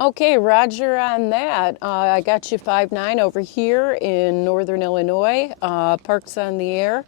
Okay, Roger on that. I got you 5-9 over here in Northern Illinois. Parks on the Air,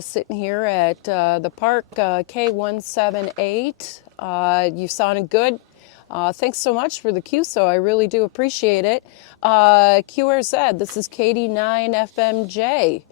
sitting here at the park K178. You sounded good. Thanks so much for the QSO. I really do appreciate it. QRZ, this is KD9FMJ.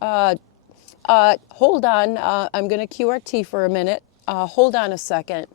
Hold on, I'm going to QRT for a minute. Hold on a second.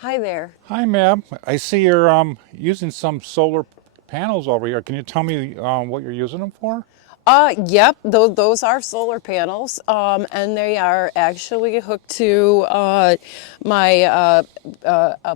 Hi there. Hi, ma'am. I see you're using some solar panels over here. Can you tell me what you're using them for? Yep, those are solar panels, and they are actually hooked to my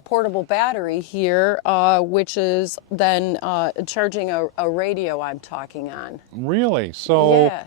portable battery here, which is then charging a radio I'm talking on. Really? So, Yeah.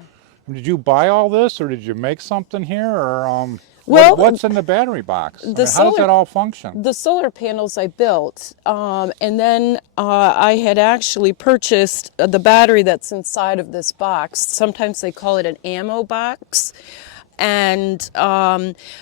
did you buy all this, or did you make something here, or Well, what's in the battery box? I mean, how does solar- that all function? The solar panels I built, and then I had actually purchased the battery that's inside of this box. Sometimes they call it an ammo box. And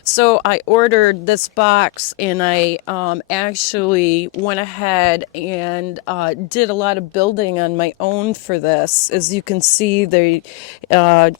so I ordered this box, and I actually went ahead and did a lot of building on my own for this. As you can see, I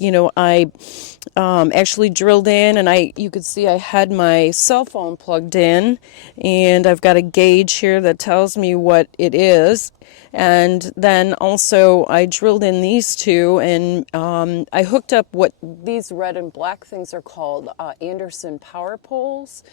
actually drilled in, and you could see I had my cell phone plugged in, and I've got a gauge here that tells me what it is. And then also I drilled in these two, and I hooked up what these red and black things are called Anderson power poles.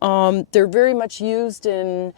They're very much used in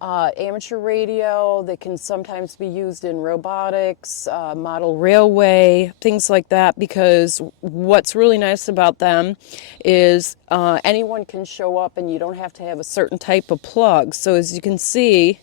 amateur radio. They can sometimes be used in robotics, model railway, things like that, because what's really nice about them is anyone can show up, and you don't have to have a certain type of plug. So as you can see,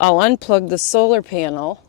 I'll unplug the solar panel,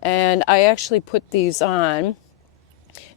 and I actually put these on,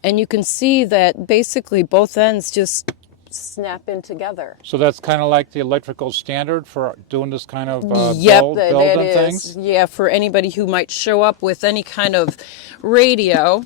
and you can see that basically both ends just snap in together. So that's kind of like the electrical standard for doing this kind of Yep, building things? Yeah, for anybody who might show up with any kind of radio.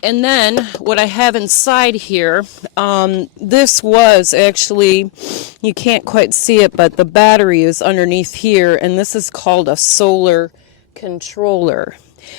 And then what I have inside here, this was actually, you can't quite see it, but the battery is underneath here, and this is called a solar controller.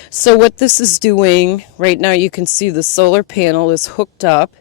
So what this is doing, right now you can see the solar panel is hooked up,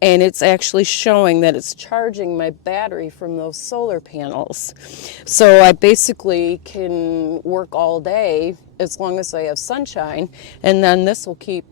and it's actually showing that it's charging my battery from those solar panels. So I basically can work all day as long as I have sunshine, and then this will keep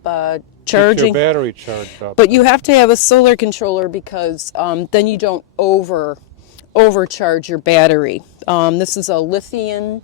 charging. Keep your battery charged up. But you have to have a solar controller because then you don't overcharge your battery. This is a lithium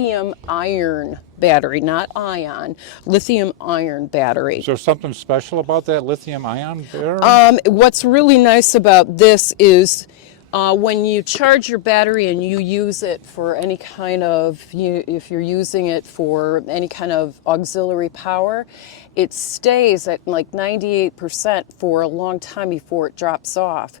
iron battery, not ion, lithium iron battery. Is there something special about that lithium ion battery? What's really nice about this is when you charge your battery and you use it for any kind of, if you're using it for any kind of auxiliary power, it stays at like 98% for a long time before it drops off.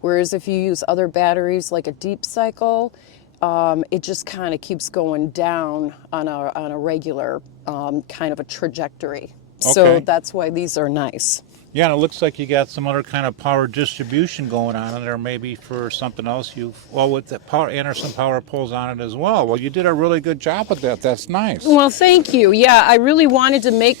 Whereas if you use other batteries like a deep cycle, it just kind of keeps going down on a regular kind of a trajectory. Okay. So that's why these are nice. Yeah, and it looks like you got some other kind of power distribution going on in there, maybe for something else. With the Anderson power poles on it as well. Well, you did a really good job with that. That's nice. Well, thank you. Yeah, I really wanted to make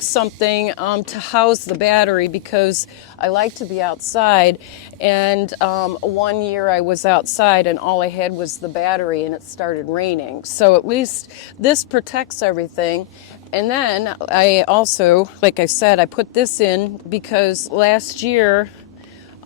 something to house the battery because I like to be outside. And one year I was outside and all I had was the battery, and it started raining. So at least this protects everything. And then I also, like I said, I put this in because last year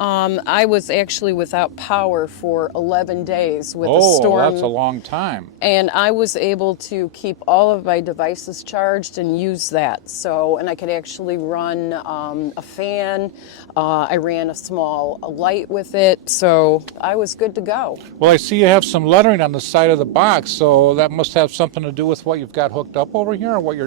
I was actually without power for 11 days with a storm. Oh, that's a long time. And I was able to keep all of my devices charged and use that. So, and I could actually run a fan. I ran a small light with it. So I was good to go. Well, I see you have some lettering on the side of the box, so that must have something to do with what you've got hooked up over here or what you're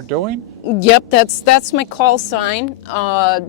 doing? Yep, that's my call sign.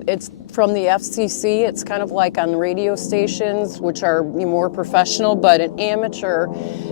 It's from the FCC. It's kind of like on radio stations, which are more professional, but an amateur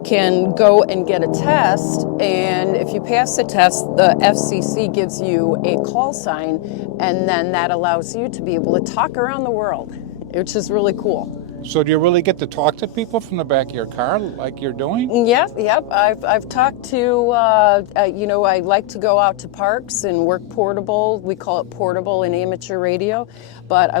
can go and get a test, and if you pass the test, the FCC gives you a call sign, and then that allows you to be able to talk around the world, which is really cool. So do you really get to talk to people from the back of your car like you're doing? Yep. I've talked to, I like to go out to parks and work portable. We call it portable in amateur radio, but I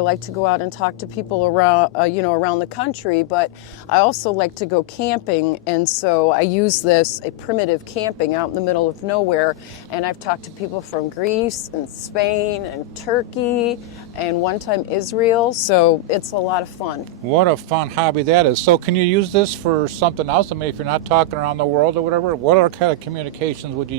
like to go out and talk to people around, around the country. But I also like to go camping, and so I use this, a primitive camping out in the middle of nowhere. And I've talked to people from Greece and Spain and Turkey, and one time Israel. So it's a lot of fun. What a fun hobby that is. So can you use this for something else? I mean, if you're not talking around the world or whatever, what other kind of communications would you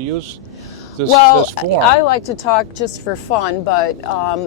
use this for? I like to talk just for fun, but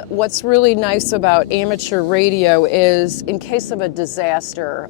what's really nice about amateur radio is in case of a disaster,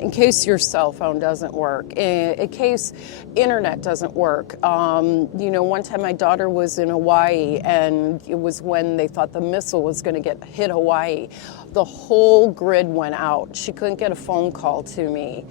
in case your cell phone doesn't work, in case internet doesn't work. One time my daughter was in Hawaii, and it was when they thought the missile was going to hit Hawaii. The whole grid went out. She couldn't get a phone call to me.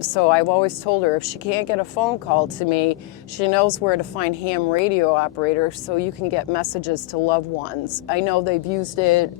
So I've always told her if she can't get a phone call to me, she knows where to find ham radio operators so you can get messages to loved ones. I know they've used it,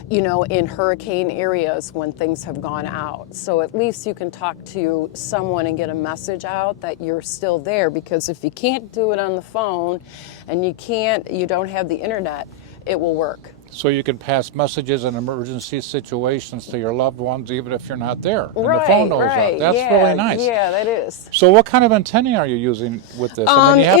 in hurricane areas when things have gone out. So at least you can talk to someone and get a message out that you're still there, because if you can't do it on the phone and you don't have the internet, it will work. So you can pass messages in emergency situations to your loved ones even if you're not there. And Right, the phone knows right. that. That's Yeah, really nice. Yeah, that is. So what kind of antennae are you using with this? I mean, you have to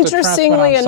Interestingly transmit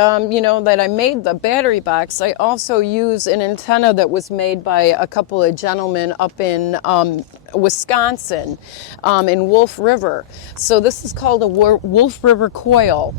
on enough, that I made the battery box, I also use an antenna that was made by a couple of gentlemen up in Wisconsin, in Wolf River. So this is called a Wolf River coil.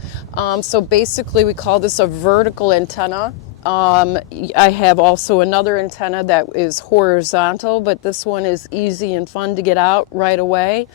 So basically we call this a vertical antenna. I have also another antenna that is horizontal, but this one is easy and fun to get out right away.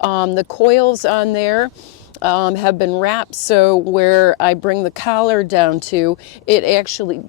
The coils on there have been wrapped so where I bring the collar down to, it actually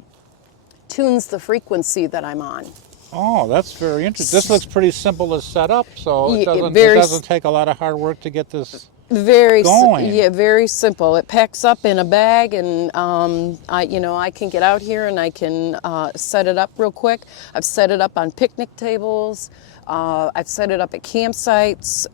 tunes the frequency that I'm on. Oh, that's very interesting. This looks pretty simple to set up, so it Yeah, doesn't take a lot of hard work to get this very going. very simple. It packs up in a bag, and I can get out here and I can set it up real quick. I've set it up on picnic tables. I've set it up at campsites.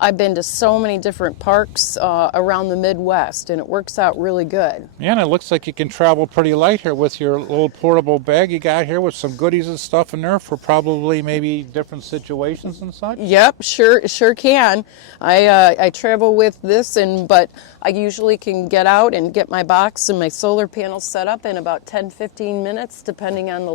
I've been to so many different parks around the Midwest, and it works out really good. Yeah, and it looks like you can travel pretty light here with your little portable bag you got here with some goodies and stuff in there for probably maybe different situations and such. Yep, sure can. I travel with this, but I usually can get out and get my box and my solar panels set up in about 10-15 minutes, depending on the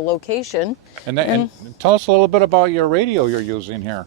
location. And tell us a little bit about your radio you're using here.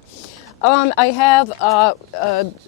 I have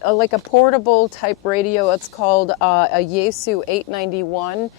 like a portable type radio. It's called a Yaesu 891.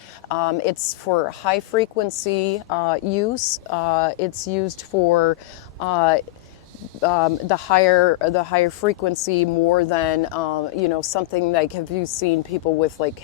It's for high frequency use. It's used for the higher frequency more than something like, have you seen people with like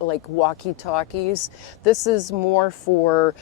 like walkie-talkies? This is more for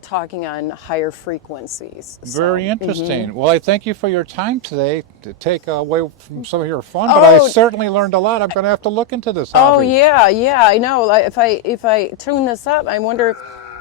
talking on higher frequencies. Very interesting. Well, I thank you for your time today to take away from some of your fun, but I certainly learned a lot. I'm going to have to look into this hobby. Oh yeah, I know. If I tune this up, I wonder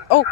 if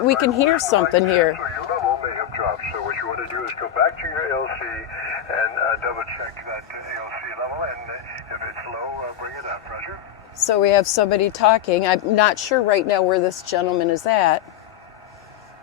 we can hear something here. So your level may have dropped. So what you want to do is go back to your LC and double check that LC level, and if it's low, bring it up. Roger. So we have somebody talking. I'm not sure right now where this gentleman is at,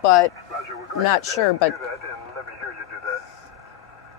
but Roger, we're going not to sure. But do that, and let me hear you do that.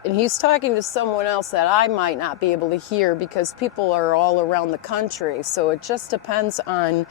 and he's talking to someone else that I might not be able to hear because people are all around the country. So it just depends on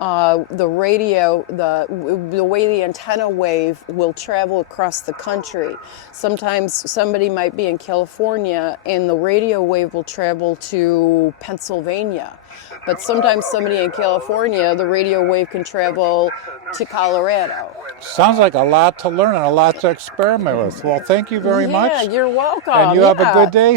the radio, the way the antenna wave will travel across the country. Sometimes somebody might be in California and the radio wave will travel to Pennsylvania. But sometimes somebody in California, the radio wave can travel to Colorado. Sounds like a lot to learn and a lot to experiment with. Well, thank you very much. Yeah, you're welcome. And you have a good day.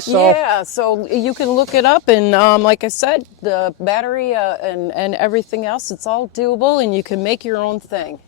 So you can look it up, and like I said, the battery and everything else, it's all doable, and you can make your own thing.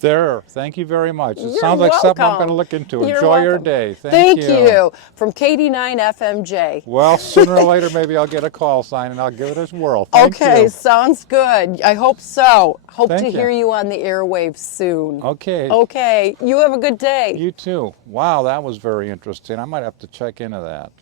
There. Thank you very much. It You're sounds like something I'm welcome. going to look into. You're Enjoy your welcome. day. Thank you. From KD9 FMJ. Well, sooner or later, maybe I'll get a call sign and I'll give it a whirl. Thank Okay, you. sounds good. I hope so. Hope Thank to you. hear you on the airwaves soon. Okay. Okay, you have a good day. You too. Wow, that was very interesting. I might have to check into that.